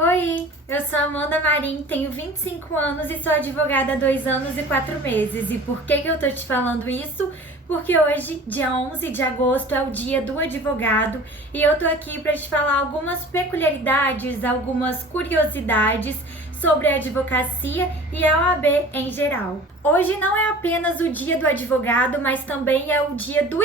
Oi, eu sou Amanda Marim, tenho 25 anos e sou advogada há 2 anos e 4 meses. E por que eu tô te falando isso? Porque hoje, dia 11 de agosto, é o dia do advogado e eu tô aqui para te falar algumas peculiaridades, algumas curiosidades sobre a advocacia e a OAB em geral. Hoje não é apenas o dia do advogado, mas também é o dia do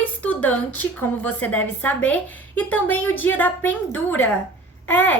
estudante, como você deve saber, e também o dia da pendura.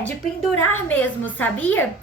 De pendurar mesmo, sabia?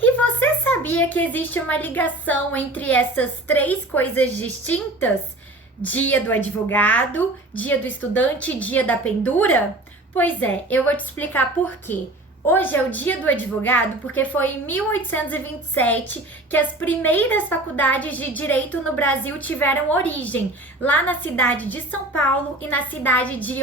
E você sabia que existe uma ligação entre essas três coisas distintas? Dia do advogado, dia do estudante e dia da pendura? Pois é, eu vou te explicar por quê. Hoje é o dia do advogado porque foi em 1827 que as primeiras faculdades de direito no Brasil tiveram origem, lá na cidade de São Paulo e na cidade de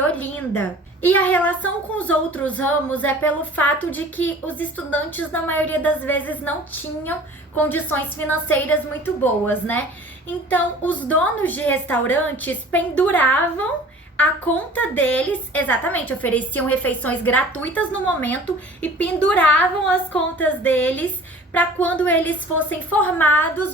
Olinda. E a relação com os outros ramos é pelo fato de que os estudantes, na maioria das vezes, não tinham condições financeiras muito boas, né? Então, os donos de restaurantes penduravam a conta deles, exatamente, ofereciam refeições gratuitas no momento e penduravam as contas deles para quando eles fossem formados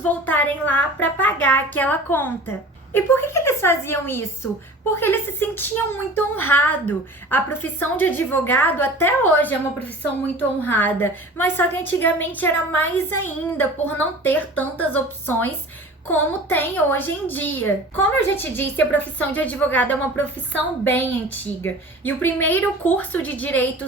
voltarem lá para pagar aquela conta. E por que eles faziam isso? Porque eles se sentiam muito honrados. A profissão de advogado até hoje é uma profissão muito honrada, mas só que antigamente era mais ainda por não ter tantas opções como tem hoje em dia. Como eu já te disse, a profissão de advogado é uma profissão bem antiga. E o primeiro curso de direito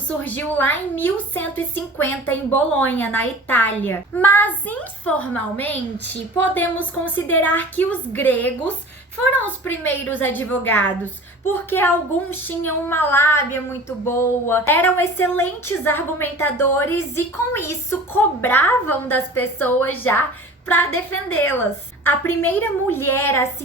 surgiu lá em 1150 em Bolonha, na Itália. Mas informalmente, podemos considerar que os gregos foram os primeiros advogados, porque alguns tinham uma lábia muito boa, eram excelentes argumentadores e com isso cobravam das pessoas já para defendê-las. A primeira mulher a se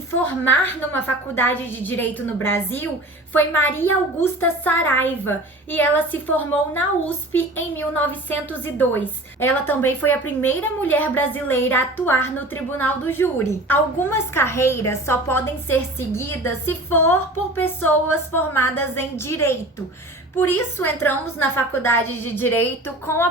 formar numa faculdade de direito no Brasil foi Maria Augusta Saraiva e ela se formou na USP em 1902. Ela também foi a primeira mulher brasileira a atuar no Tribunal do Júri. Algumas carreiras só podem ser seguidas se for por pessoas formadas em direito. Por isso entramos na faculdade de direito com a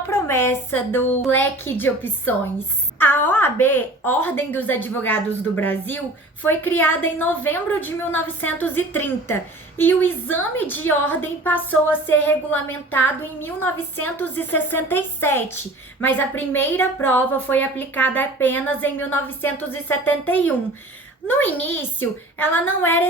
promessa do leque de opções. A OAB, Ordem dos Advogados do Brasil, foi criada em novembro de 1930 e o exame de ordem passou a ser regulamentado em 1967, mas a primeira prova foi aplicada apenas em 1971. No início, ela não era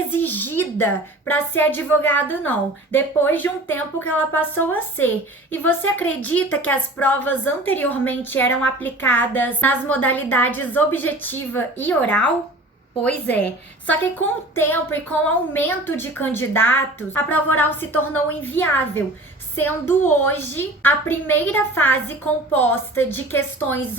exigida para ser advogado, não. Depois de um tempo que ela passou a ser. E você acredita que as provas anteriormente eram aplicadas nas modalidades objetiva e oral? Pois é, só que com o tempo e com o aumento de candidatos, a prova oral se tornou inviável, sendo hoje a primeira fase composta de questões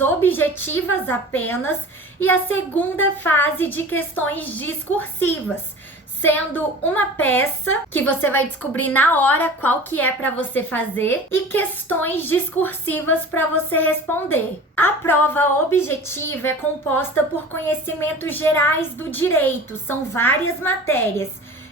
objetivas apenas e a segunda fase de questões discursivas, sendo uma peça que você vai descobrir na hora qual que é para você fazer e questões discursivas para você responder. A prova objetiva é composta por conhecimentos gerais do direito, são várias matérias.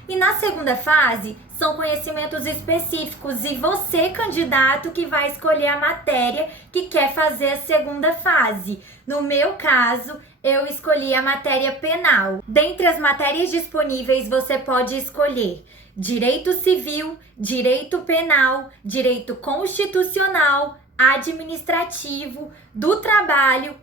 E na segunda fase, são conhecimentos específicos e você, candidato, que vai escolher a matéria que quer fazer a segunda fase. No meu caso, eu escolhi a matéria penal. Dentre as matérias disponíveis, você pode escolher direito civil, direito penal, direito constitucional, administrativo, do trabalho,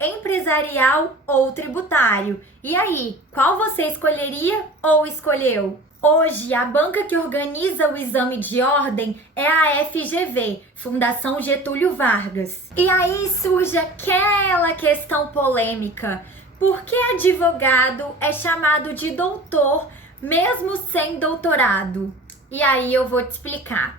empresarial ou tributário. E aí, qual você escolheria ou escolheu? Hoje, a banca que organiza o exame de ordem é a FGV, Fundação Getúlio Vargas. E aí surge aquela questão polêmica. Por que advogado é chamado de doutor mesmo sem doutorado? E aí eu vou te explicar.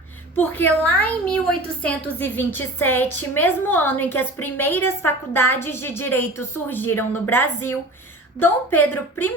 Porque lá em 1827, mesmo ano em que as primeiras faculdades de direito surgiram no Brasil, Dom Pedro I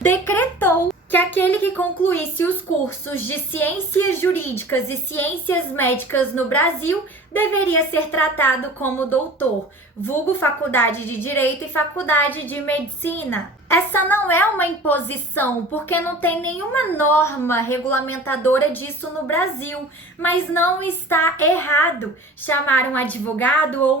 decretou que aquele que concluísse os cursos de ciências jurídicas e ciências médicas no Brasil deveria ser tratado como doutor, vulgo faculdade de Direito e faculdade de Medicina. Essa não é uma imposição, porque não tem nenhuma norma regulamentadora disso no Brasil, mas não está errado chamar um advogado ou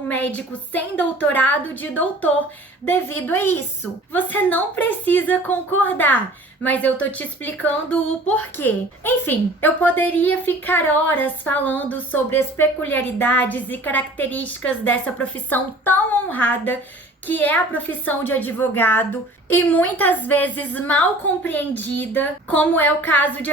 um médico sem doutorado de doutor devido a isso. Você não precisa concordar, mas eu tô te explicando o porquê. Enfim, eu poderia ficar horas falando sobre as peculiaridades e características dessa profissão tão honrada que é a profissão de advogado e muitas vezes mal compreendida, como é o caso de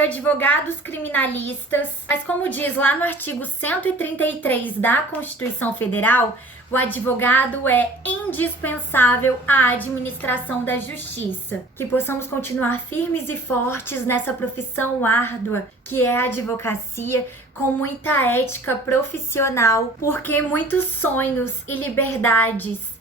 advogados criminalistas. Mas como diz lá no artigo 133 da Constituição Federal, o advogado é indispensável à administração da justiça. Que possamos continuar firmes e fortes nessa profissão árdua que é a advocacia, com muita ética profissional, porque muitos sonhos e liberdades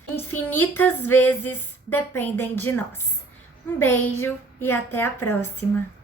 infinitas vezes dependem de nós. Um beijo e até a próxima!